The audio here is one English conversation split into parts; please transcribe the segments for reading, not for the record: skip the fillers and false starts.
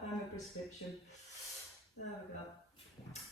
can't find my prescription. There we go.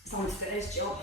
It's on today's job.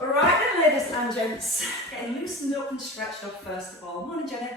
Alright then, ladies and gents, getting loosened up and stretched up first of all. Morning, Jenny.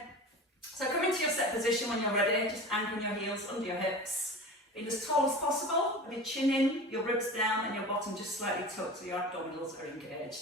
So come into your set position when you're ready, just anchoring your heels under your hips. Being as tall as possible, with your chin in, your ribs down and your bottom just slightly tucked so your abdominals are engaged.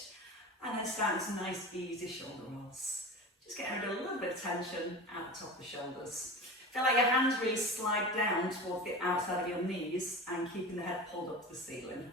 And then starting some nice easy shoulder rolls. Just getting rid of a little bit of tension at the top of the shoulders. Feel like your hands really slide down towards the outside of your knees and keeping the head pulled up to the ceiling.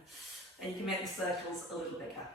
And you can make the circles a little bigger.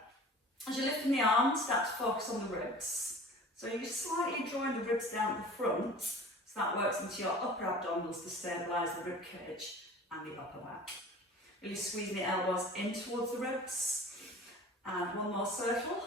As you're lifting the arms, start to focus on the ribs. So you're slightly drawing the ribs down at the front, so that works into your upper abdominals to stabilise the rib cage and the upper back. Really squeezing the elbows in towards the ribs. And one more circle,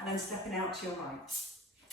and then stepping out to your right.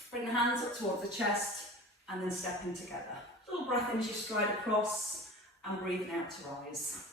Bring the hands up towards the chest, and then stepping together. A little breath in as you stride across, and breathing out to rise.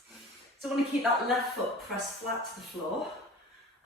So I want to keep that left foot pressed flat to the floor.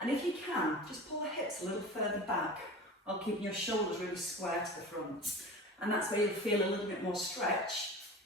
And if you can, just pull the hips a little further back while keeping your shoulders really square to the front. And that's where you'll feel a little bit more stretch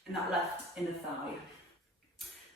in that left inner thigh.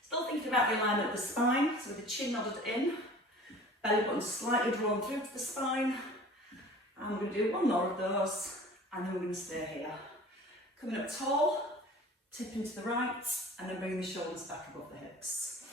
Still thinking about the alignment of the spine, so with the chin nodded in, belly button slightly drawn through to the spine. And we're going to do one more of those, and then we're going to stay here. Coming up tall, tipping to the right, and then bringing the shoulders back above the hips.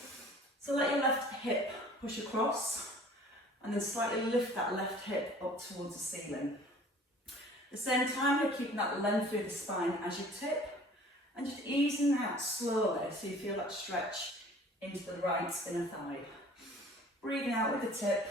So let your left hip push across, and then slightly lift that left hip up towards the ceiling. At the same time, you're keeping that length through the spine as you tip, and just easing out slowly so you feel that stretch into the right inner thigh. Breathing out with the tip,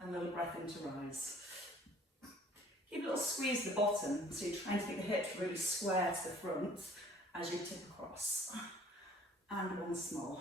and a little breath in to rise. Keep a little squeeze at the bottom, so you're trying to get the hips really square to the front as you tip across. And once more.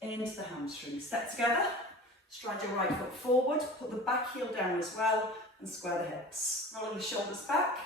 Into the hamstring. Step together, stride your right foot forward, put the back heel down as well, and square the hips. Rolling the shoulders back,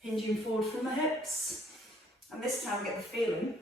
hinging forward from the hips. And this time we get the feeling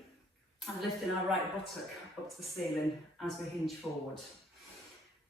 of lifting our right buttock up to the ceiling as we hinge forward.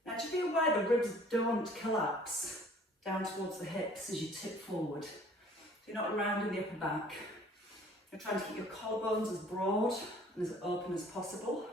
Now just be aware the ribs don't collapse down towards the hips as you tip forward. So you're not rounding the upper back. You're trying to keep your collarbones as broad and as open as possible.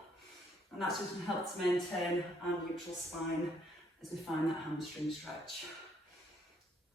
And that's just going to help to maintain our neutral spine as we find that hamstring stretch.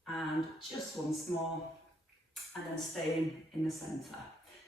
And just once more, and then staying in the centre.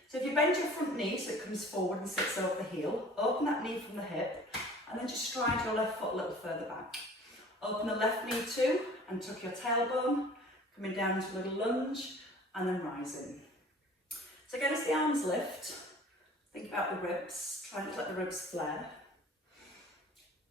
So if you bend your front knee so it comes forward and sits over the heel, open that knee from the hip, and then just stride your left foot a little further back. Open the left knee too, and tuck your tailbone, coming down into a little lunge, and then rising. So again, as the arms lift, think about the ribs, try not to let the ribs flare.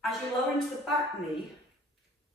As you lower into the back knee,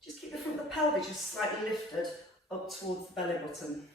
just keep the front of the pelvis just slightly lifted up towards the belly button.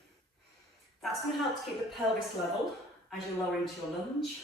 That's going to help to keep the pelvis level as you lower into your lunge,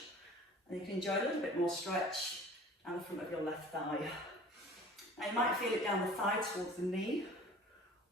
and you can enjoy a little bit more stretch down the front of your left thigh. Now you might feel it down the thigh towards the knee,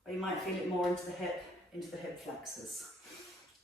or you might feel it more into the hip flexors.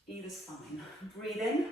Either's fine. Breathe in,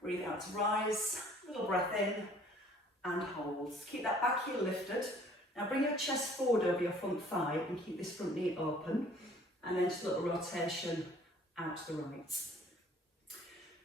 breathe out to rise, little breath in, and hold. Keep that back heel lifted. Now bring your chest forward over your front thigh and keep this front knee open, and then just a little rotation out to the right.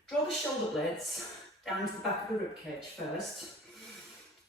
Draw the shoulder blades down to the back of the ribcage first.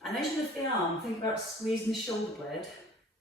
And as you lift the arm, think about squeezing the shoulder blade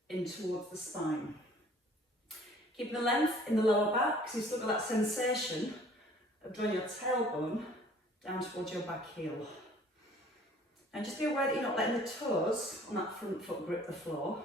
in towards the spine. Keeping the length in the lower back, so you still got that sensation of drawing your tailbone down towards your back heel. And just be aware that you're not letting the toes on that front foot grip the floor.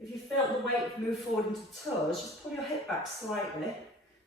If you felt the weight move forward into the toes, just pull your hip back slightly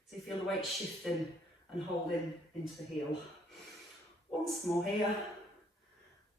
so you feel the weight shifting and holding into the heel. Once more here.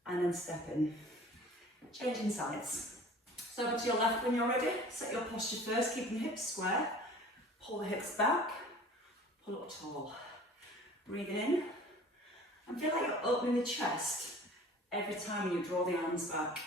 And then step in. Changing sides. So over to your left when you're ready. Set your posture first, keeping the hips square. Pull the hips back. Pull up tall. Breathe in. And feel like you're opening the chest every time you draw the arms back.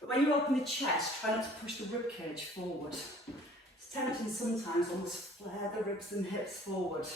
But when you open the chest, try not to push the rib cage forward. It's tempting sometimes to almost flare the ribs and hips forward.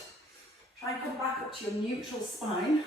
Try and come back up to your neutral spine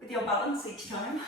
with your balance each time,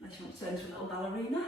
unless you want to turn into a little ballerina.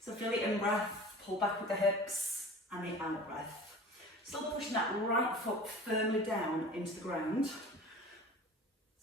So feel the in-breath, pull back with the hips, and the out-breath. Still pushing that right foot firmly down into the ground.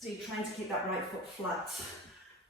So you're trying to keep that right foot flat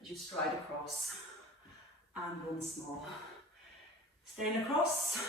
as you stride across. And once more. Staying across,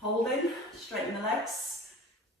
holding, straighten the legs,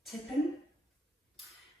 tipping.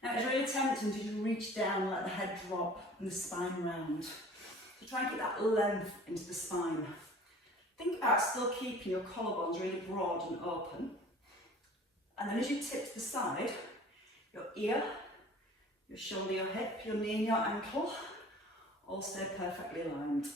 Now it's really tempting to just reach down and let the head drop and the spine round. So try and keep that length into the spine. Think about still keeping your collarbones really broad and open. And then as you tip to the side, your ear, your shoulder, your hip, your knee and your ankle all stay perfectly aligned.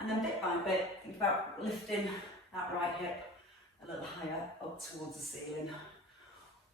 And then bit by bit, think about lifting that right hip a little higher up towards the ceiling,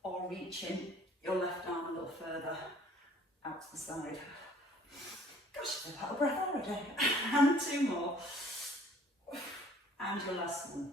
or reaching your left arm a little further out to the side. Gosh, I've had a breath already. And two more. And your last one.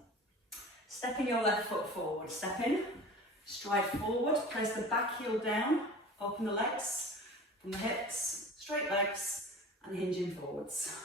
Stepping your left foot forward. Step in, stride forward, place the back heel down, open the legs from the hips, straight legs, and hinging forwards.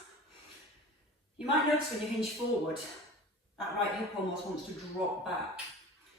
You might notice when you hinge forward, that right hip almost wants to drop back.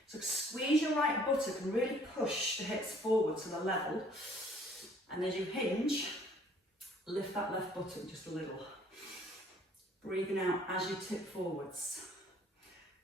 So squeeze your right buttock and really push the hips forward to the level. And as you hinge, lift that left buttock just a little. Breathing out as you tip forwards.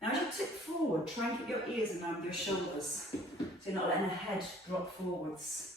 Now as you tip forward, try and keep your ears in line with your shoulders, so you're not letting the head drop forwards.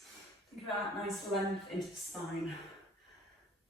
Think about that nice length into the spine.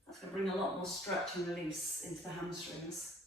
That's going to bring a lot more stretch and release into the hamstrings.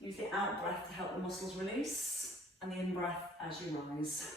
Use the out breath to help the muscles release, and the in breath as you rise.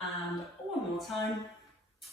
And one more time,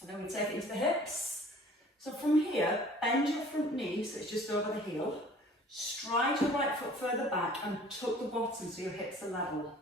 and then we take it into the hips. So from here, bend your front knee so it's just over the heel. Stride your right foot further back and tuck the bottom so your hips are level.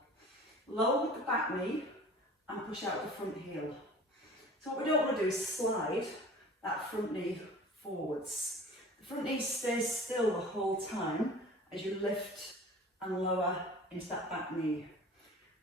Lower with the back knee and push out the front heel. So what we don't want to do is slide that front knee forwards. The front knee stays still the whole time as you lift and lower into that back knee.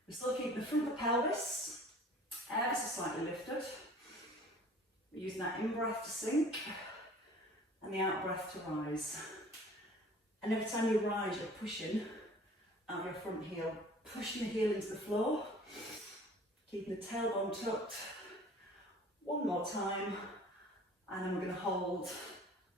We still keep the front of the pelvis ever so slightly lifted. We're using that in-breath to sink and the out-breath to rise. And every time you rise, you're pushing out your front heel, pushing the heel into the floor, keeping the tailbone tucked. One more time, and then we're going to hold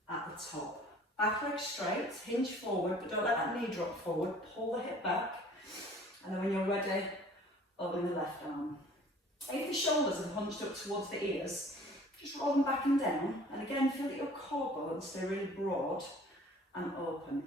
at the top. Back leg straight, hinge forward, but don't let that knee drop forward. Pull the hip back, and then when you're ready, open the left arm. If the shoulders are hunched up towards the ears, just roll them back and down, and again feel that your collarbones stay really broad and open.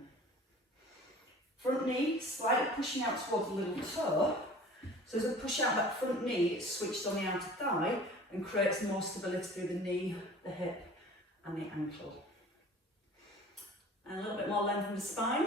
Front knee slightly pushing out towards the little toe. So as we push out that front knee, it's switched on the outer thigh and creates more stability through the knee, the hip and the ankle. And a little bit more length in the spine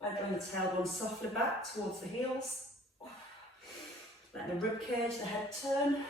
by drawing the tailbone softly back towards the heels. Letting the rib cage, the head turn.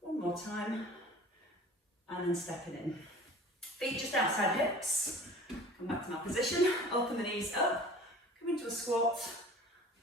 One more time. And then stepping in. Feet just outside hips. Come back to my position. Open the knees up. Come into a squat.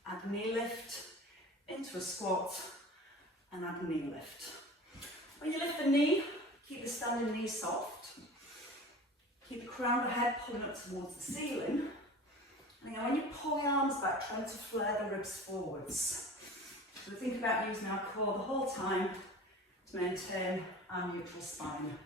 Add a knee lift. Into a squat. And add a knee lift. When you lift the knee, keep the standing knee soft. Keep the crown of the head pulling up towards the ceiling. And then when you pull the arms back, try to flare the ribs forwards. So think about using our core the whole time to maintain our neutral spine.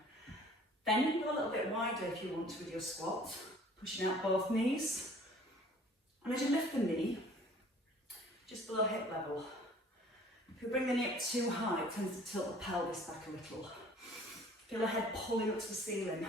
Then you can go a little bit wider if you want to with your squat, pushing out both knees. And as you lift the knee, just below hip level. If you bring the knee up too high, it tends to tilt the pelvis back a little. Feel the head pulling up to the ceiling.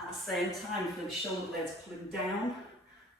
At the same time, feel the shoulder blades pulling down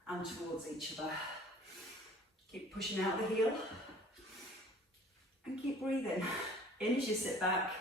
and towards each other. Keep pushing out the heel. And keep breathing. In as you sit back,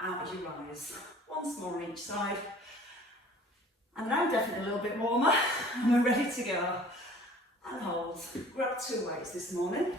out as you rise. Once more on each side. And then I'm definitely a little bit warmer and we're ready to go. And hold. Grab 2 weights this morning.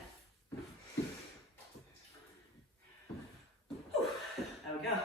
Whew, there we go.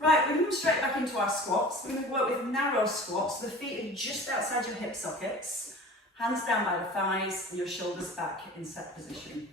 Right, we're moving straight back into our squats. We're going to work with narrow squats. The feet are just outside your hip sockets. Hands down by the thighs and your shoulders back in set position.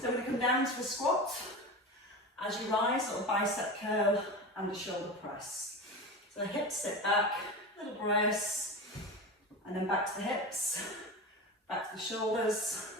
So we're going to come down to a squat. As you rise, little bicep curl and a shoulder press. So the hips sit back, little brace, and then back to the hips, back to the shoulders,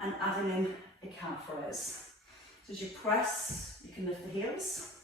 and adding in a calf raise. So as you press, you can lift the heels,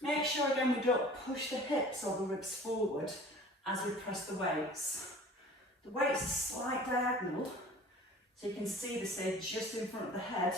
Make sure again we don't push the hips or the ribs forward as we press the weights. The weights are slight diagonal, so you can see they stay just in front of the head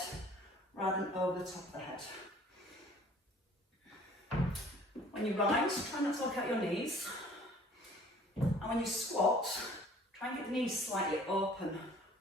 rather than over the top of the head. When you rise, try not to look at your knees. And when you squat, try and get the knees slightly open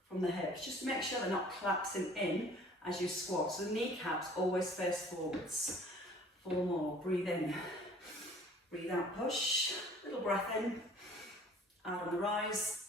from the hips, just to make sure they're not collapsing in as you squat. So the kneecaps always face forwards. 4 more, breathe in, breathe out, push, little breath in, out on the rise,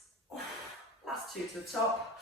last 2 to the top,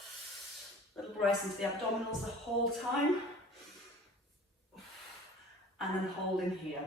little brace into the abdominals the whole time, and then holding here,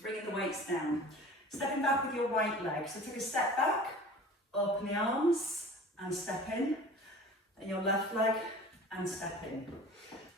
bringing the weights down, stepping back with your right leg, so take a step back, open the arms, and step in, and your left leg, and step in.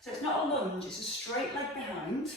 So it's not a lunge, it's a straight leg behind,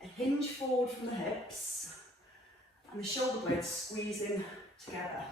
a hinge forward from the hips, and the shoulder blades squeezing together.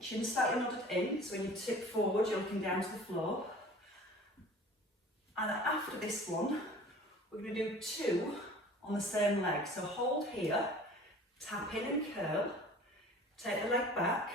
Chin slightly nodded in, so when you tip forward, you're looking down to the floor. And after this one, we're going to do 2 on the same leg. So hold here, tap in and curl, take the leg back,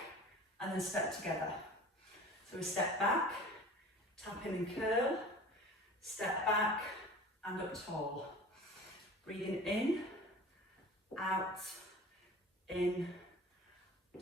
and then step together. So we step back, tap in and curl, step back, and up tall. Breathing in, out, in,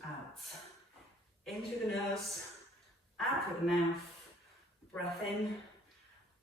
out. In through the nose, out through the mouth, breath in,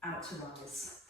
out to rise.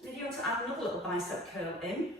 And if you want to add another little bicep curl in,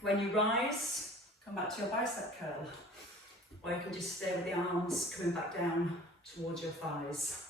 when you rise, come back to your bicep curl. Or you can just stay with the arms coming back down towards your thighs.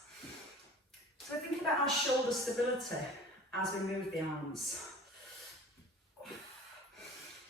So think about our shoulder stability as we move the arms.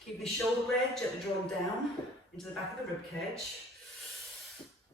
Keep the shoulder blade gently drawn down into the back of the rib cage.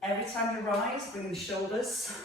Every time you rise, bring the shoulders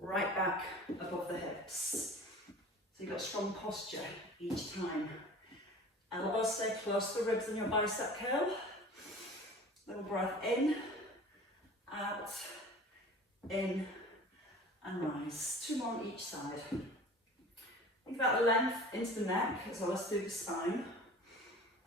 right back above the hips. So you've got strong posture each time. Elbows stay close to the ribs in your bicep curl. Little breath in, out, in, and rise. 2 more on each side. Think about the length into the neck as well as through the spine.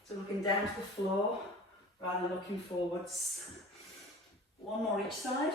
So looking down to the floor rather than looking forwards. 1 more each side.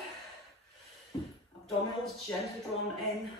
Abdominals gently drawn in.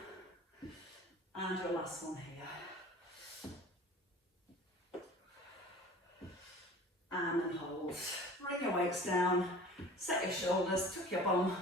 And your last one here. And then hold. Bring your weights down, set your shoulders, tuck your bum,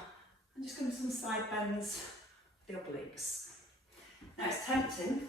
and just come to some side bends with the obliques. Now it's tempting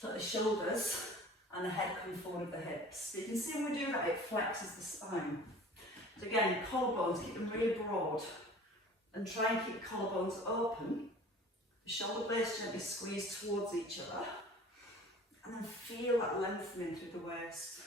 to let the shoulders and the head come forward of the hips. So you can see when we do that, it flexes the spine. So again, collarbones, keep them really broad, and try and keep collarbones open. The shoulder blades gently squeeze towards each other, and then feel that lengthening through the waist.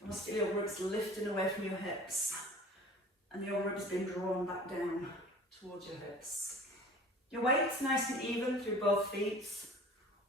You must feel your ribs lifting away from your hips, and your ribs being drawn back down towards your hips. Your weight's nice and even through both feet,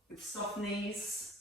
with soft knees.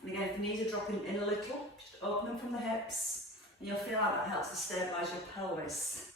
And again, if the knees are dropping in a little, just open them from the hips, and you'll feel like that helps to stabilise your pelvis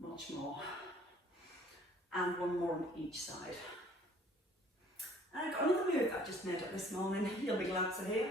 much more. And 1 more on each side. And I've got another move that I just made up this morning, you'll be glad to hear.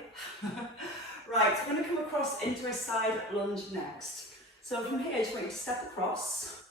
Right, I'm going to come across into a side lunge next. So from here, I just want you to step across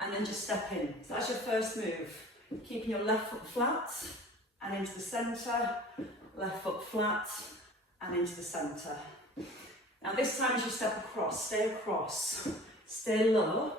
and then just step in. So that's your first move. Keeping your left foot flat and into the centre, left foot flat and into the centre. Now this time as you step across, stay low,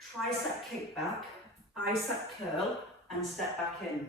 tricep kick back, bicep curl and step back in.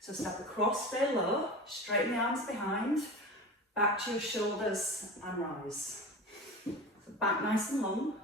So step across, stay low, straighten the arms behind, back to your shoulders and rise. So back nice and long.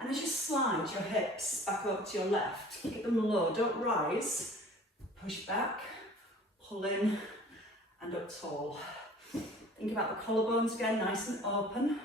And as you slide your hips back over to your left, keep them low, don't rise, push back, pull in and up tall. Think about the collarbones again, nice and open.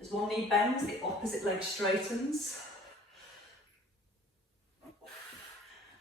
As one knee bends, the opposite leg straightens.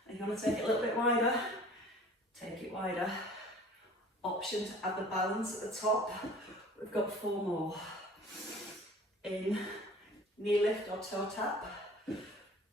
And you want to take it a little bit wider, take it wider. Option to add the balance at the top. We've got 4 more. In, knee lift or toe tap.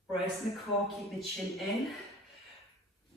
Brace in the core, keep the chin in.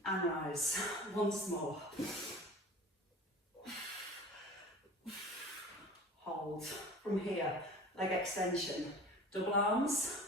And rise. Once more. hold. From here, leg extension, double arms,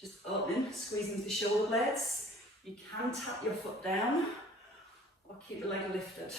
just opening, squeezing the shoulder blades. You can tap your foot down or keep the leg lifted.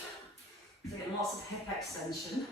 So getting lots of hip extension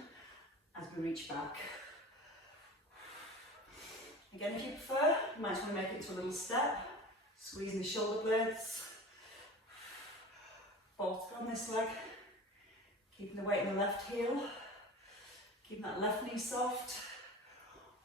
as we reach back. Again, if you prefer, you might want to make it to a little step, squeezing the shoulder blades. Bolted on this leg, keeping the weight in the left heel, keeping that left knee soft.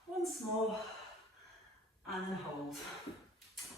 Once more, and then hold.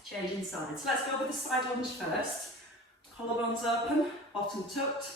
Changing sides. So let's go with the side lunge first. Collarbones open, bottom tucked,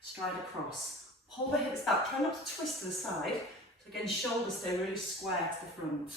stride across. Pull the hips back, try not to twist to the side. So again, shoulders stay really square to the front.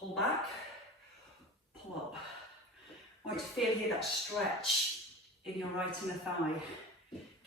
Pull back, pull up. I want you to feel here that stretch in your right inner thigh.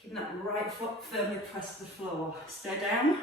Keeping that right foot firmly pressed to the floor. Stay down,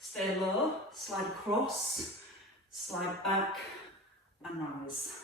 stay low, slide across, slide back and rise.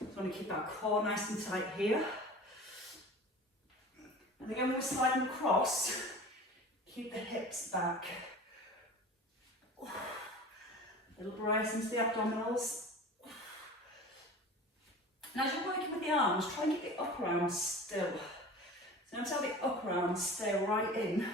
So I want to keep that core nice and tight here. And again, when we're sliding across, keep the hips back. Little rise into the abdominals. And as you're working with the arms, try and get the upper arms still. So notice how the upper arms stay right in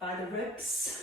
by the ribs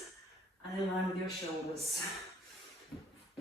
and in line with your shoulders.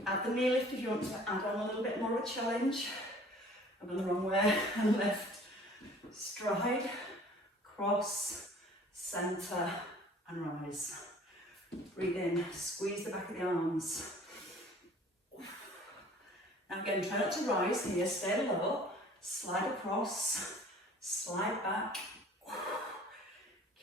Add the knee lift if you want to add on a little bit more of a challenge. I've done the wrong way, and lift. Stride, cross, centre and rise. Breathe in, squeeze the back of the arms. Now again, try not to rise here, stay low, slide across, slide back.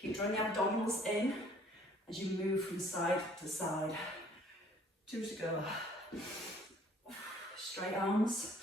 Keep drawing the abdominals in as you move from side to side. 2 to go. Straight arms.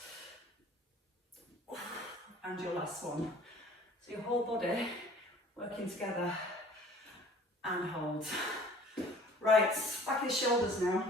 And your last one. So your whole body working together and hold. Right, back of the shoulders now.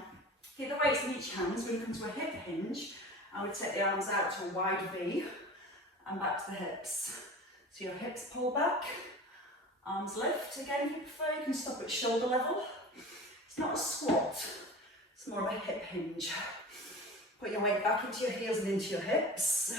Keep the weights in each hand. So when you come to a hip hinge, I would take the arms out to a wide V and back to the hips. So your hips pull back, arms lift. Again, if you prefer, you can stop at shoulder level. It's not a squat, it's more of a hip hinge. Put your weight back into your heels and into your hips.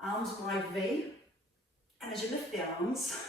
Arms wide V. And as you lift the arms,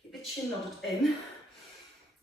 keep the chin nodded in,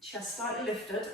chest slightly lifted.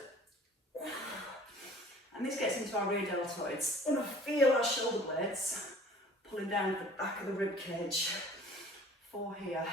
And this gets into our rear deltoids. We're going to feel our shoulder blades pulling down the back of the rib cage. 4 here.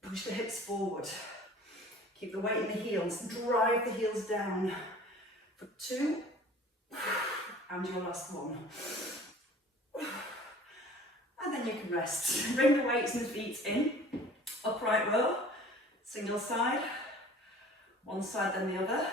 Push the hips forward. Keep the weight in the heels. Drive the heels down. For 2. And your last one. And then you can rest. Bring the weights and the feet in. Upright row. Single side. One side then the other.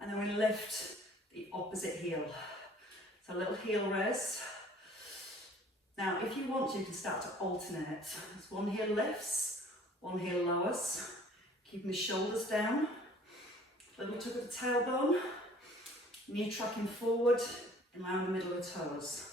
And then we lift the opposite heel. So a little heel raise. Now, if you want to, you can start to alternate. So one heel lifts, one heel lowers. Keeping the shoulders down. Little tug of the tailbone. Knee tracking forward in line with the middle of the toes.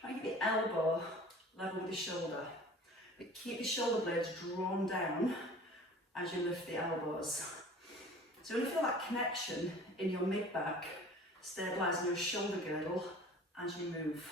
Try and get the elbow level with the shoulder. But keep the shoulder blades drawn down as you lift the elbows. So when you feel that connection in your mid-back, stabilising your shoulder girdle as you move.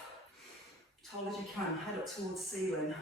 Tall as you can, head up towards the ceiling.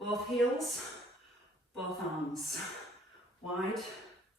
Both heels, both arms. Wide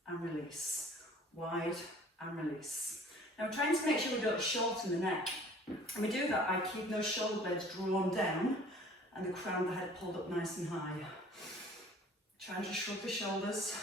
and release. Wide and release. Now we're trying to make sure we don't shorten the neck. And we do that by keeping those shoulder blades drawn down and the crown of the head pulled up nice and high. Trying to shrug the shoulders.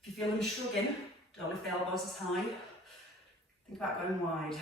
If you feel them shrugging, don't lift the elbows as high. Think about going wide.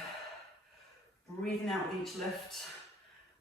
Breathing out with each lift.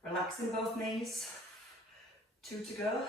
Relaxing both knees. 2 to go.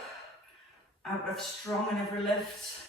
Out breath strong on every lift.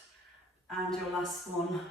And your last one.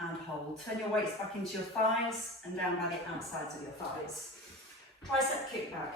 And hold. Turn your weights back into your thighs and down by the outsides of your thighs. Tricep kickback.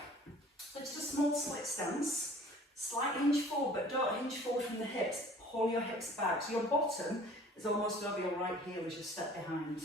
So just a small split stance. Slight hinge forward, but don't hinge forward from the hips. Pull your hips back. So your bottom is almost over your right heel as you step behind.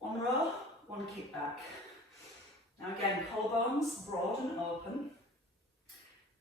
1 row, 1 kick back. Now again, collarbones broad and open.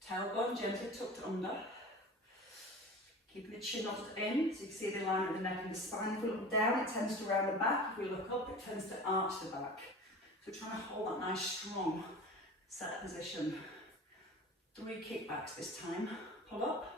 Tailbone gently tucked under. Keeping the chin nodded in, so you can see the alignment of the neck and the spine. If we look down, it tends to round the back. If we look up, it tends to arch the back. So we're trying to hold that nice, strong set position. 3 kickbacks this time. Pull up.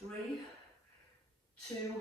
3, 2,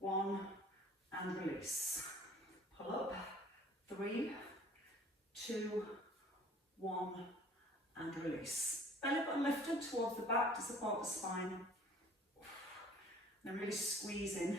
1, and release. Pull up. 3, 2, 1, and release. Belly button lifted towards the back to support the spine. And then really squeezing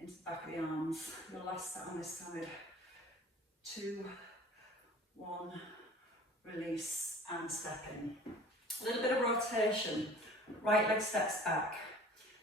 into the back of the arms. Your last set on this side. 2, 1, release, and step in. A little bit of rotation. Right leg steps back.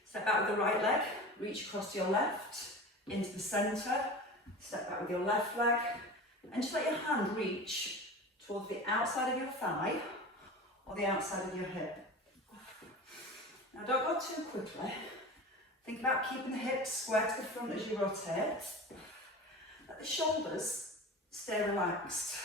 Step back with the right leg, reach across to your left, into the centre. Step back with your left leg, and just let your hand reach towards the outside of your thigh or the outside of your hip. Now don't go too quickly. Think about keeping the hips square to the front as you rotate. Let the shoulders stay relaxed.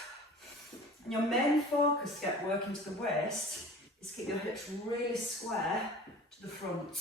And your main focus to get work into the waist is keep your hips really square to the front.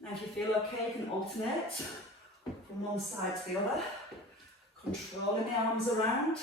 Now if you feel okay, you can alternate from one side to the other, controlling the arms around,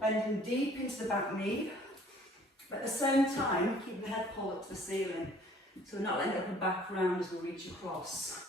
bending deep into the back knee, but at the same time keeping the head pulled up to the ceiling, so we're not letting the upper back round as we reach across.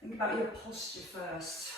Think about your posture first.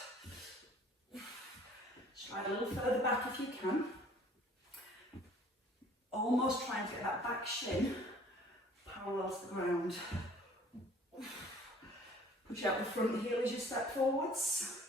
Stride a little further back if you can, almost trying to get that back shin parallel to the ground. Push out the front heel as you step forwards.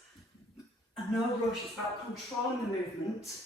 And no rush, it's about controlling the movement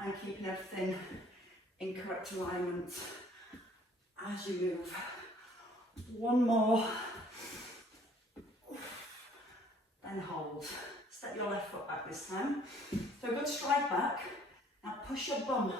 and keeping everything in correct alignment as you move. One more. Then hold. Step your left foot back this time. So a good stride back. Now push your bum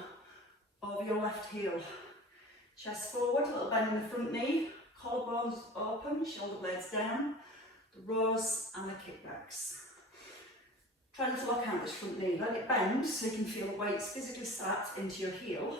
over your left heel. Chest forward, a little bend in the front knee. Collarbones open, shoulder blades down. The rows and the kickbacks. Try not to lock out this front knee. Let it bend so you can feel the weights physically sat into your heel.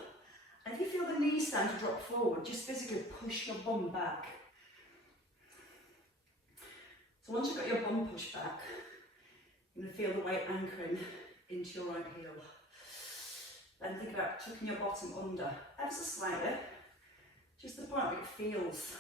And if you feel the knees starting to drop forward, just physically push your bum back. So once you've got your bum pushed back, you're going to feel the weight anchoring into your right heel. Then think about tucking your bottom under, ever so slightly, just the point where it feels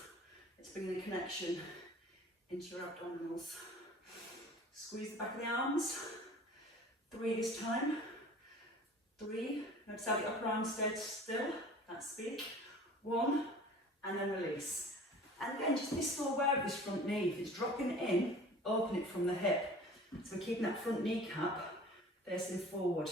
it's bringing a connection into your abdominals. Squeeze the back of the arms. 3 this time. 3. Notice how the upper arm stays still. Can't speak. 1, and then release. And again, just be so aware of this front knee. If it's dropping in, open it from the hip. So we're keeping that front kneecap facing forward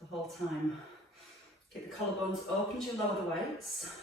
the whole time. Keep the collarbones open as you lower the weights.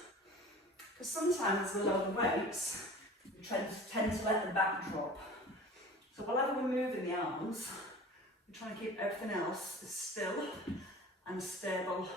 Because sometimes as we lower the weights, we tend to let the back drop. So whenever we're moving the arms, we're trying to keep everything else as still and stable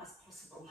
as possible.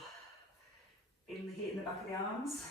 Feeling the heat in the back of the arms.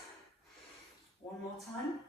1 more time.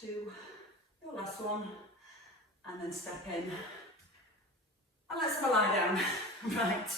2, your last one, and then step in. And let's have a lie down. Right.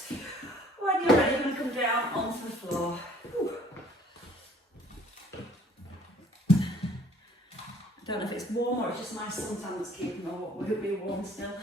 When you're ready, you're going to come down onto the floor. Whew. I don't know if it's warm or it's just my suntan that's keeping me warm. Will it be warm still?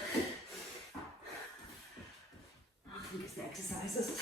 I think it's the exercises.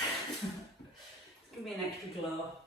Give me an extra glow.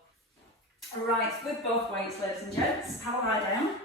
Alright, with both weights, ladies and gents, have a lie down.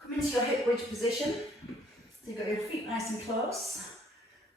Come into your hip bridge position. So you've got your feet nice and close.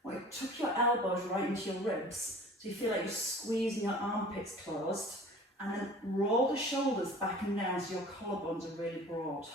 Or you tuck your elbows right into your ribs. So you feel like you're squeezing your armpits closed. And then roll the shoulders back and down so your collarbones are really broad.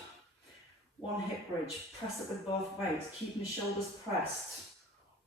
1 hip bridge, press it with both weights, keeping the shoulders pressed.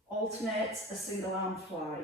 Alternate a single arm fly.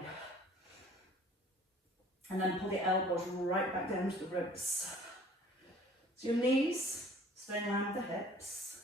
And then pull the elbows right back down to the ribs. So your knees stay in line with the hips.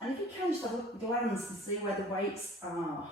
And if you can, just have a look at the glance and see where the weights are.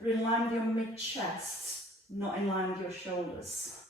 They're in line with your mid-chest, not in line with your shoulders.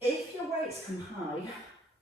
If your weights come high,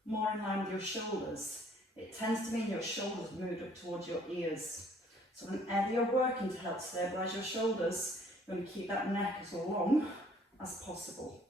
more in line with your shoulders, it tends to mean your shoulders moved up towards your ears. So whenever you're working to help stabilise your shoulders, you want to keep that neck as long as possible.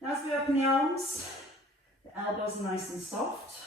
Now as we open the arms, the elbows are nice and soft.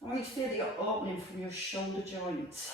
I want you to feel that you're opening from your shoulder joint.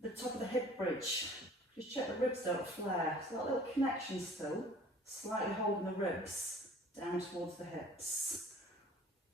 The top of the hip bridge, just check the ribs don't flare. So that little connection still, slightly holding the ribs down towards the hips.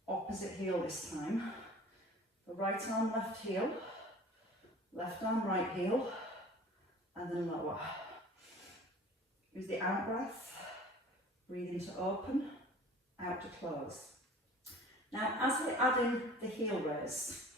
Opposite heel this time. The right arm, left heel, left arm, right heel, and then lower. Use the out breath, breathe in to open, out to close. Now as we add in the heel raise,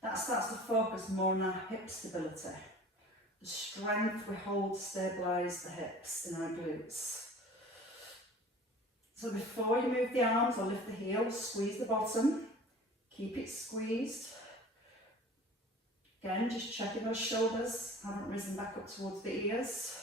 that starts to focus more on our hip stability. The strength we hold to stabilise the hips in our glutes. So before you move the arms or lift the heels, squeeze the bottom, keep it squeezed. Again, just checking those shoulders haven't risen back up towards the ears.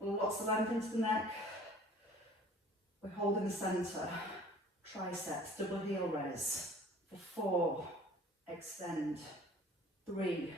Lots of length into the neck. We hold in the centre. Triceps, double heel raise. For 4, extend. 3,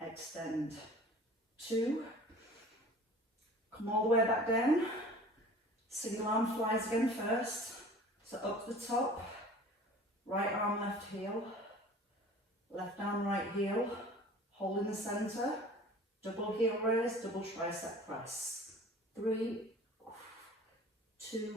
extend. 2, come all the way back down. Single arm flies again first. So up to the top. Right arm, left heel. Left arm, right heel. Hold in the centre. Double heel raise, double tricep press. 3, 2,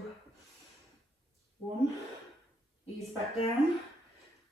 1. Ease back down.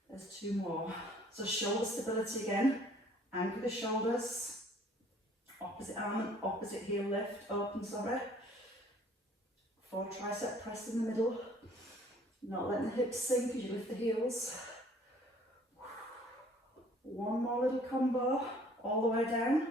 There's 2 more. So shoulder stability again. Anchor the shoulders. Opposite arm and opposite heel lift. Open, sorry. 4 tricep press in the middle. Not letting the hips sink as you lift the heels. 1 more little combo. All the way down.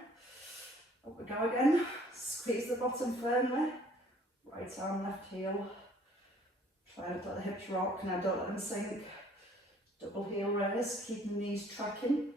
Up we go again. Squeeze the bottom firmly. Right arm, left heel. Try not to let the hips rock. Now don't let them sink. Double heel raise. Keeping the knees tracking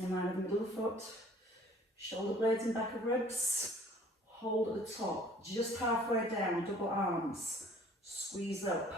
in line with the middle of the foot. Shoulder blades and back of ribs. Hold at the top. Just halfway down. Double arms. Squeeze up.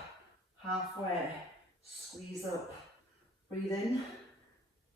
Halfway. Squeeze up. Breathe in.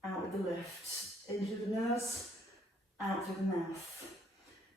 Out with the lift. In through the nose. Out through the mouth.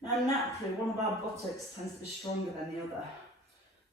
Now naturally one of our buttocks tends to be stronger than the other.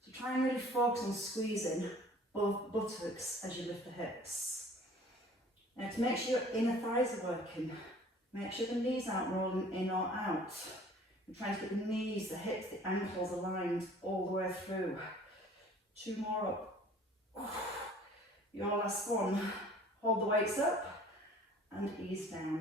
So try and really focus on squeezing both buttocks as you lift the hips. Now to make sure your inner thighs are working, make sure the knees aren't rolling in or out. You're trying to get the knees, the hips, the ankles aligned all the way through. 2 more up. Your last one. Hold the weights up and ease down.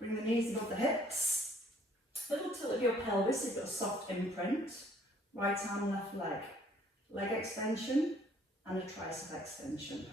Bring the knees above the hips. Little tilt of your pelvis, you've got a soft imprint. Right arm, left leg. Leg extension and a tricep extension.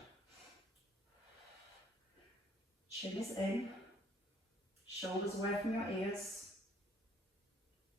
Chin is in. Shoulders away from your ears.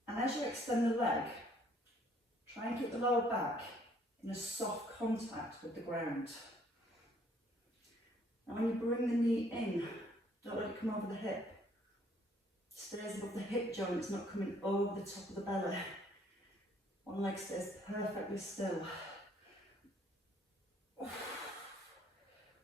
And as you extend the leg, try and keep the lower back in a soft contact with the ground. And when you bring the knee in, don't let it come over the hip. Stays above the hip joint, it's not coming over the top of the belly. One leg stays perfectly still.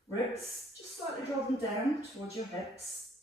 Ribs, just slightly draw them down towards your hips.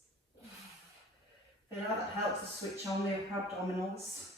Feel how that helps to switch on the abdominals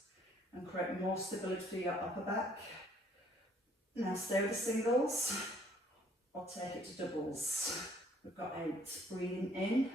and create more stability for your upper back. Now stay with the singles or take it to doubles. We've got 8. Breathing in.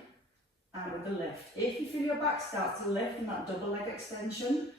Out with the lift. If you feel your back start to lift in that double leg extension,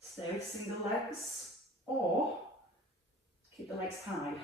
stay with single legs or keep the legs high.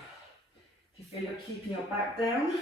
If you feel you're keeping your back down,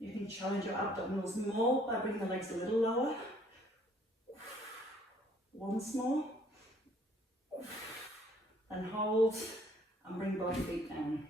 you can challenge your abdominals more by bringing the legs a little lower. Once more. And hold and bring both feet down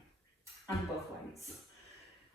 and both legs.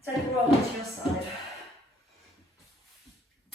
Take a roll onto your side.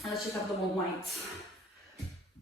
And let's just have the one weight.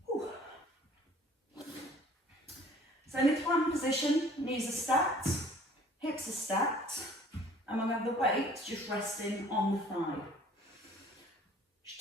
Whew. So in the plank position, knees are stacked, hips are stacked, and we're going to have the weight just resting on the thigh.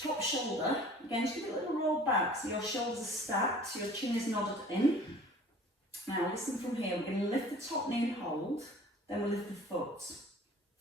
Top shoulder, again, just give it a little roll back so your shoulders are stacked, so your chin is nodded in. Now listen from here, we're going to lift the top knee and hold, then we'll lift the foot.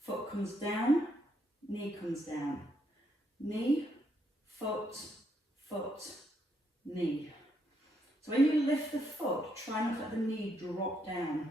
Foot comes down, knee comes down. Knee, foot, foot, knee. So So when you lift the foot, try not to let the knee drop down.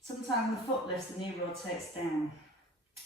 Sometimes when the foot lifts, the knee rotates down.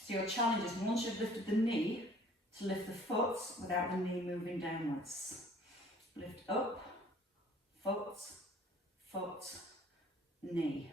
So your challenge is, once you've lifted the knee, to lift the foot without the knee moving downwards. Lift up, foot, foot, knee.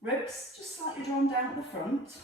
Ribs just slightly drawn down at the front.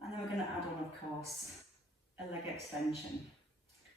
And then we're going to add on, of course, a leg extension.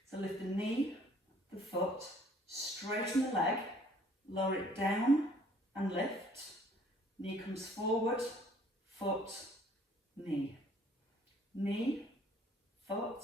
So lift the knee, the foot, straighten the leg, lower it down and lift. Knee comes forward, foot, knee. Knee, foot,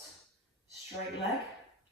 straight leg,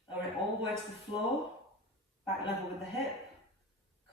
lower it all the way to the floor, back level with the hip,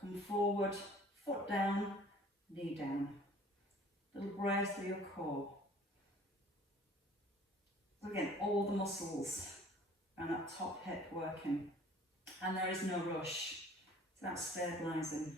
come forward, foot down, knee down. Little brace through your core. So again, all the muscles and that top hip working. And there is no rush. So that's stabilising.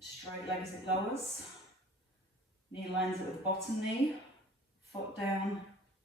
Straight leg as it lowers. Knee lines it with the bottom knee. Foot down,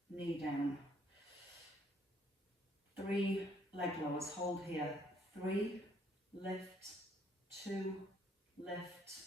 knee down. 3 leg lowers. Hold here. 3, lift, 2, lift.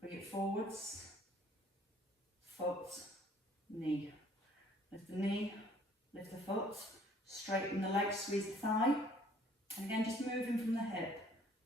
Bring it forwards. Foot, knee. Lift the knee, lift the foot, straighten the leg, squeeze the thigh. And again, just moving from the hip.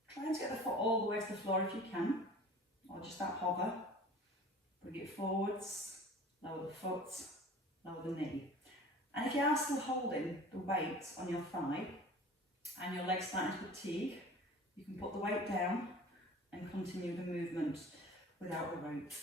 Try to get the foot all the way to the floor if you can, or just that hover. Bring it forwards, lower the foot, lower the knee. And if you are still holding the weight on your thigh and your leg's starting to fatigue, you can put the weight down and continue the movement without the weight.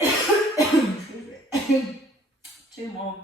Excuse me. 2 more.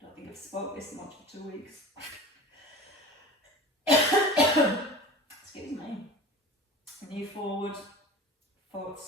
Don't think I've spoke this much for 2 weeks. Excuse me. Knee forward, foot,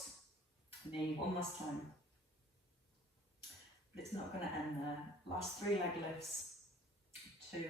knee. One last time. But it's not going to end there. Last 3 leg lifts. 2,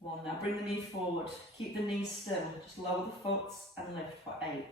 1. Now bring the knee forward. Keep the knee still. Just lower the foot and lift for 8.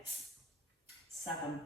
7.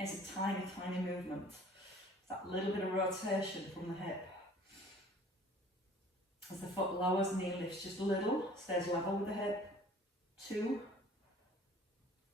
It's a tiny, tiny movement. That little bit of rotation from the hip. As the foot lowers, knee lifts just a little, stays level with the hip. 2,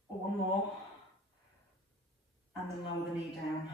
1 more, and then lower the knee down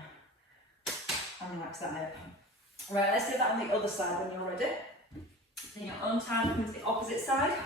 and relax that hip. Right, let's do that on the other side when you're ready. So your own time, come to the opposite side.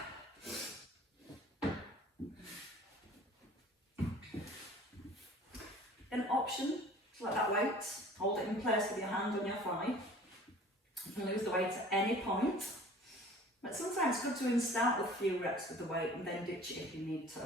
An option to let that weight, hold it in place with your hand on your thigh. You can lose the weight at any point, but sometimes it's good to even start with a few reps with the weight and then ditch it if you need to.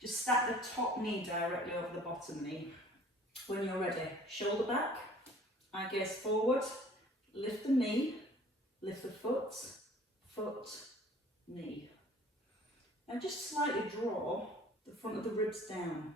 Just stack the top knee directly over the bottom knee. When you're ready, shoulder back, eye gaze forward, lift the knee, lift the foot, foot, knee. Now just slightly draw the front of the ribs down.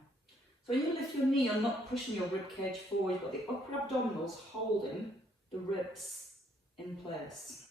So when you lift your knee, you're not pushing your rib cage forward, you've got the upper abdominals holding the ribs in place.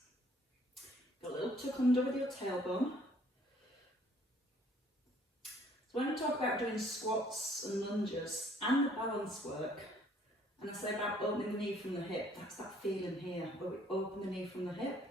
Got a little tuck under with your tailbone. So when we talk about doing squats and lunges and the balance work, and I say about opening the knee from the hip, that's that feeling here, where we open the knee from the hip,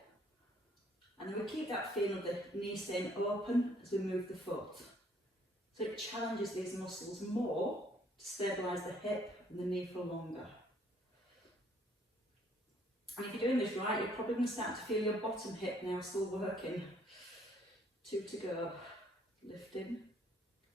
and then we keep that feeling of the knee staying open as we move the foot. So it challenges these muscles more to stabilise the hip and the knee for longer. And if you're doing this right, you're probably going to start to feel your bottom hip now still working. 2 to go. Lifting,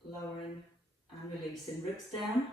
lowering and releasing. Ribs down.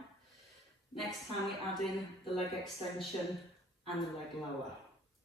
Next time we add in the leg extension and the leg lower.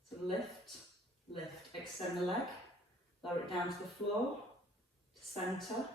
So lift, lift, extend the leg, lower it down to the floor, to centre.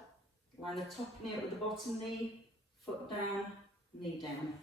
Line the top knee up with the bottom knee, foot down, knee down.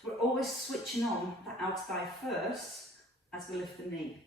So we're always switching on that outer thigh first as we lift the knee.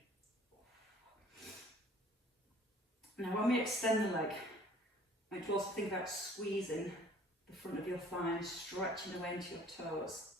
Now when we extend the leg, I want you to also think about squeezing the front of your thigh and stretching away into your toes.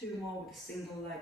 2 more with a single leg.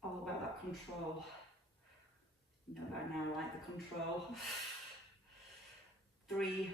All about that control. You know that I now like the control. 3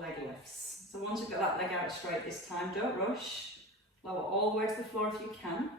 leg lifts. So once you've got that leg out straight this time, don't rush. Lower all the way to the floor if you can,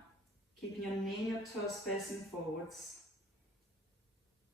keeping your knee and your toes facing forwards.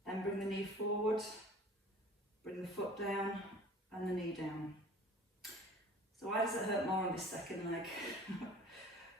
Then bring the knee forward, bring the foot down and the knee down. So why does it hurt more on this second leg?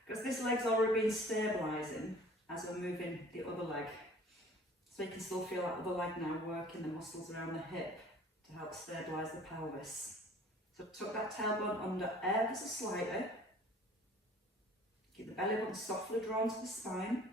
Because this leg's already been stabilising as we're moving the other leg. So you can still feel that other leg now working the muscles around the hip to help stabilise the pelvis. So tuck that tailbone under ever so slightly. Keep the belly button softly drawn to the spine.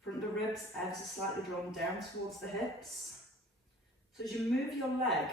Front of the ribs ever so slightly drawn down towards the hips. So as you move your leg,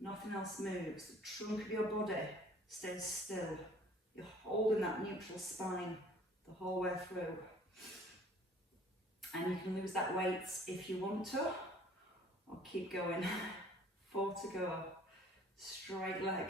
nothing else moves. The trunk of your body stays still. You're holding that neutral spine the whole way through. And you can lose that weight if you want to, or keep going. 4 to go. Straight leg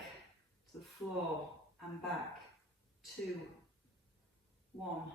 to the floor and back. 2, 1.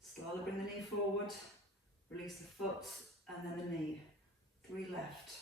Slowly bring the knee forward, release the foot and then the knee. 3 left.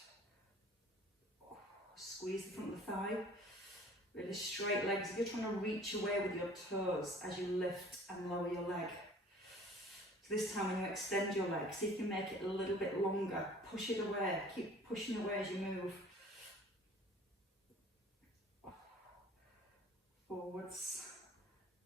Squeeze the front of the thigh. Really straight legs. If you're trying to reach away with your toes as you lift and lower your leg. So this time when you extend your leg, see if you can make it a little bit longer. Push it away. Keep pushing away as you move. Forwards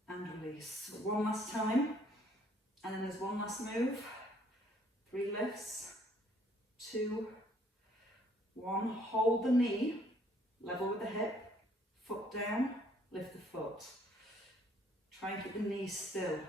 and release. 1 last time. And then there's 1 last move. 3 lifts. 2, 1. Hold the knee. Level with the hip. Foot down. Lift the foot. Try and keep the knee still.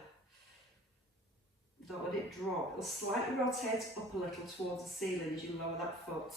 Don't let it drop. It'll slightly rotate up a little towards the ceiling as you lower that foot.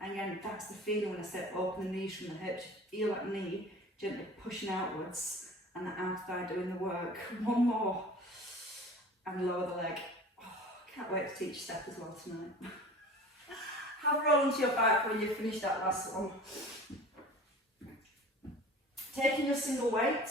And again, that's the feeling when I say open the knees from the hips. You feel that knee gently pushing outwards and the outer thigh doing the work. 1 more. And lower the leg. Oh, can't wait to teach step as well tonight. Have a roll onto your back when you finish that last one. Taking your single weight.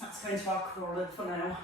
That's going to our core leg for now.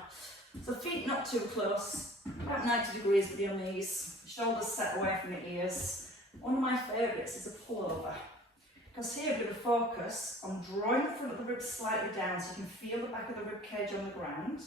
So feet not too close, about 90 degrees with your knees, shoulders set away from the ears. One of my favourites is a pullover, because here we're going to focus on drawing the front of the ribs slightly down so you can feel the back of the rib cage on the ground.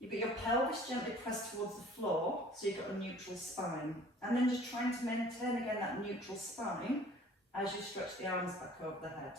You've got your pelvis gently pressed towards the floor, so you've got a neutral spine. And then just trying to maintain again that neutral spine as you stretch the arms back over the head.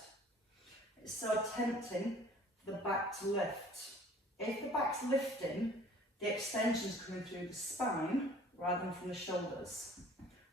It's so tempting for the back to lift. If the back's lifting, the extension's coming through the spine rather than from the shoulders.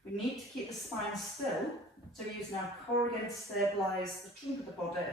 We need to keep the spine still, so we're using our core again to stabilise the trunk of the body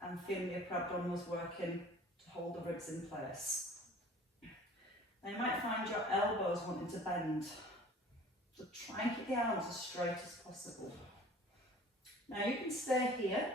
and feeling the upper abdominals working to hold the ribs in place. Now you might find your elbows wanting to bend, so try and keep the arms as straight as possible. Now you can stay here,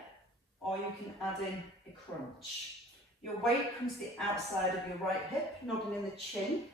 or you can add in a crunch. Your weight comes to the outside of your right hip, nodding in the chin.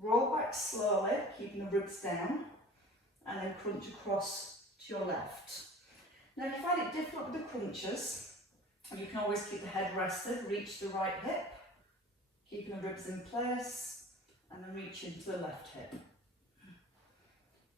Roll back slowly, keeping the ribs down, and then crunch across to your left. Now if you find it difficult with the crunches, you can always keep the head rested, reach the right hip, keeping the ribs in place, and then reach into the left hip.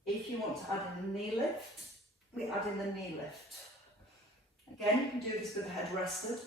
If you want to add in a knee lift, we add in the knee lift. Again, you can do this with the head rested.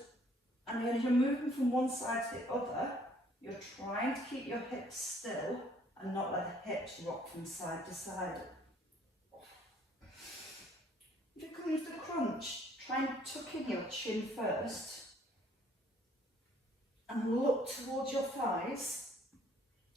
And then as you're moving from one side to the other, you're trying to keep your hips still and not let the hips rock from side to side. If you're coming into the crunch, try and tuck in your chin first and look towards your thighs.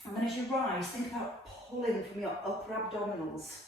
And then as you rise, think about pulling from your upper abdominals.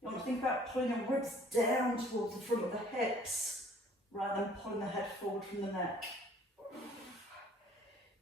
You want to think about pulling your ribs down towards the front of the hips, rather than pulling the head forward from the neck.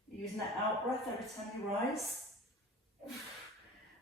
You're using that out breath every time you rise.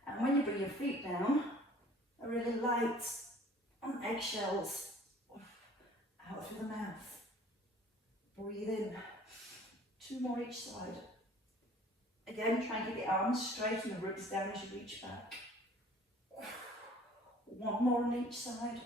And when you bring your feet down, they're really light, on eggshells, out through the mouth. Breathe in. 2 more each side. Again, try and keep the arms straight and the ribs down as you reach back. 1 more on each side.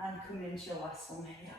And come into your last one here.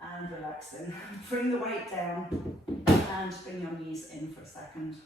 And relaxing. Bring the weight down and bring your knees in for a second.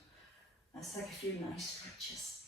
Let's take a few nice stretches.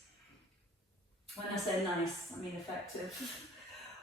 When I say nice, I mean effective.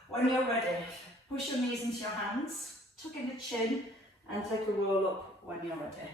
When you're ready, Push your knees into your hands, tuck in the chin, and take a roll up when you're ready.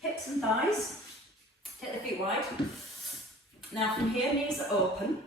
Hips and thighs, take the feet wide. Now from here, knees are open.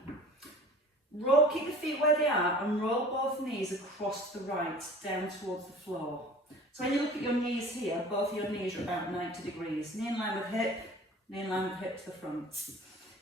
Roll, keep the feet where they are and roll both knees across to the right, down towards the floor. So when you look at your knees here, both your knees are about 90 degrees. Knee in line with hip, knee in line with hip to the front.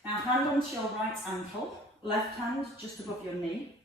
Now hand onto your right ankle, left hand just above your knee.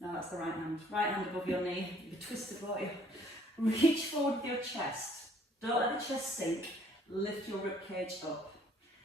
No, that's the right hand. Right hand above your knee. You're twisted, won't you? Reach forward with your chest. Don't let the chest sink. Lift your ribcage up.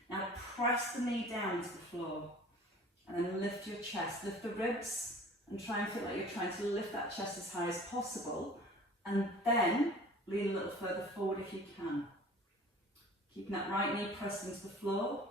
Now press the knee down to the floor. And then lift your chest. Lift the ribs and try and feel like you're trying to lift that chest as high as possible. And then lean a little further forward if you can. Keeping that right knee pressed into the floor.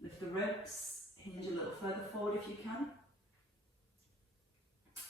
Lift the ribs. Hinge a little further forward if you can.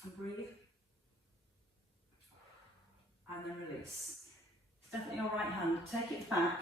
And breathe. And then release. It's definitely your right hand. Take it back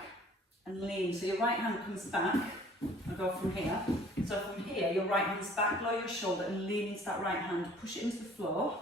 and lean. So your right hand comes back and go from here. So from here, your right hand's back below your shoulder and lean into that right hand. Push it into the floor.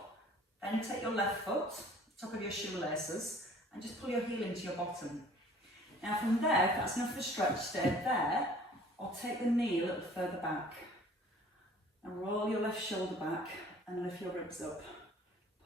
Then you take your left foot, top of your shoelaces, and just pull your heel into your bottom. Now from there, if that's enough for a stretch, stay there, or take the knee a little further back. And roll your left shoulder back and lift your ribs up,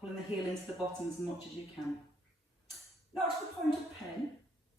pulling the heel into the bottom as much as you can. Not to the point of pain,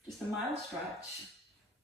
just a mild stretch.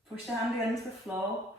Push the hand again to the floor,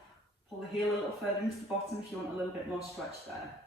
pull the heel a little further into the bottom if you want a little bit more stretch there.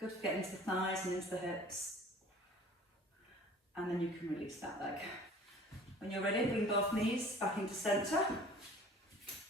Good for getting into the thighs and into the hips. And then you can release that leg. When you're ready, bring both knees back into centre.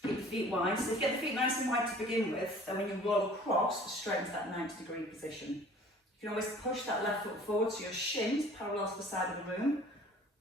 Keep the feet wide. So if you get the feet nice and wide to begin with, then when you roll across, straighten to that 90-degree position. You can always push that left foot forward so your shins parallel to the side of the room.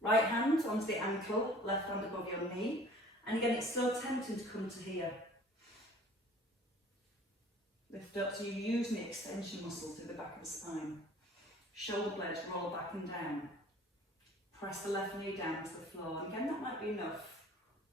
Right hand onto the ankle, left hand above your knee. And again, it's so tempting to come to here. Lift up so you're using the extension muscle through the back of the spine. Shoulder blades roll back and down. Press the left knee down to the floor. And again, that might be enough.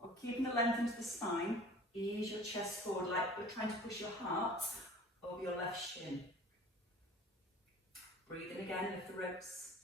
Or keeping the length into the spine, ease your chest forward like you're trying to push your heart over your left shin. Breathe in again, lift the ribs.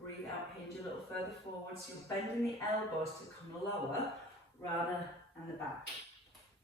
Breathe out, hinge a little further forward. So you're bending the elbows to come lower rather than the back.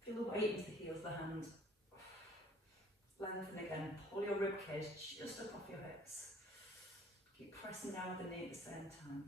Feel the weight into the heels of the hand. Lengthen again, pull your rib cage just up off your hips. Keep pressing down with the knee at the same time.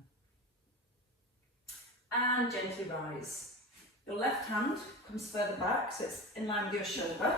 And gently rise. Your left hand comes further back, so it's in line with your shoulder.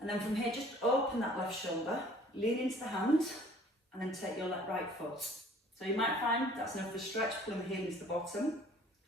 And then from here, just open that left shoulder, lean into the hand, and then take your right foot. So you might find that's enough for a stretch, pulling the heel into the bottom.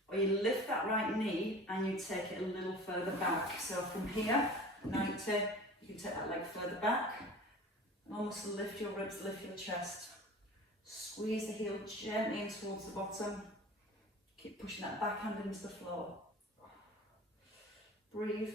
Or you lift that right knee and you take it a little further back. So from here, 90, you can take that leg further back and almost lift your ribs, lift your chest. Squeeze the heel gently in towards the bottom. Keep pushing that back hand into the floor. Breathe.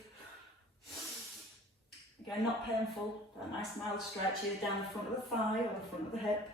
Again, not painful, but a nice mild stretch either down the front of the thigh or the front of the hip.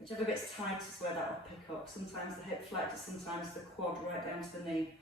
Whichever gets tight is where that will pick up. Sometimes the hip flex, sometimes the quad right down to the knee.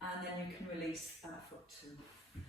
And then you can release that foot too.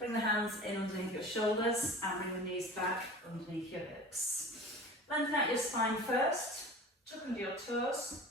Bring the hands in underneath your shoulders and bring the knees back underneath your hips. Lengthen out your spine first, tuck under your toes,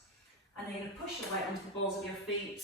and then you're going to push your weight onto the balls of your feet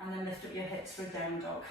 and then lift up your hips for a down dog.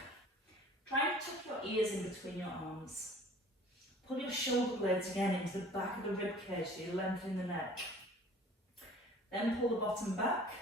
Try and tuck your ears in between your arms. Pull your shoulder blades again into the back of the rib cage so you're lengthening the neck. Then pull the bottom back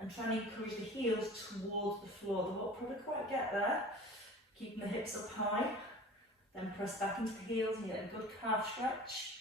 and try and encourage the heels towards the floor. They won't probably quite get there. Keeping the hips up high. Then press back into the heels and get a good calf stretch.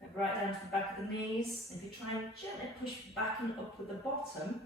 Then right down to the back of the knees. If you try and gently push back and up with the bottom,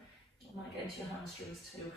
it might get into your hamstrings too.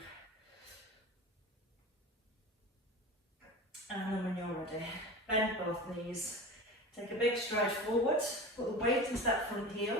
And then when you're ready, bend both knees. Take a big stride forward, put the weight into that front heel,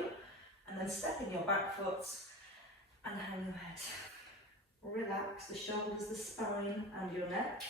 and then step in your back foot and hang your head. Relax the shoulders, the spine and your neck.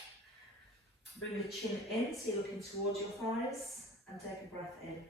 Bring the chin in so you're looking towards your thighs and take a breath in.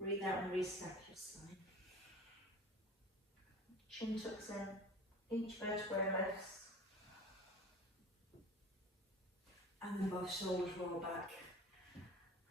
Breathe out and restep your spine. Chin tucks in, each vertebrae lifts. and then both shoulders roll back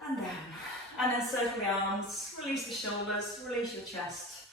and down. And then circle the arms, release the shoulders, release your chest.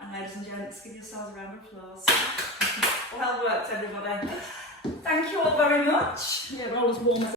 And ladies and gents, give yourselves a round of applause. Well worked, everybody. Thank you all very much. Yeah, we're all as warm as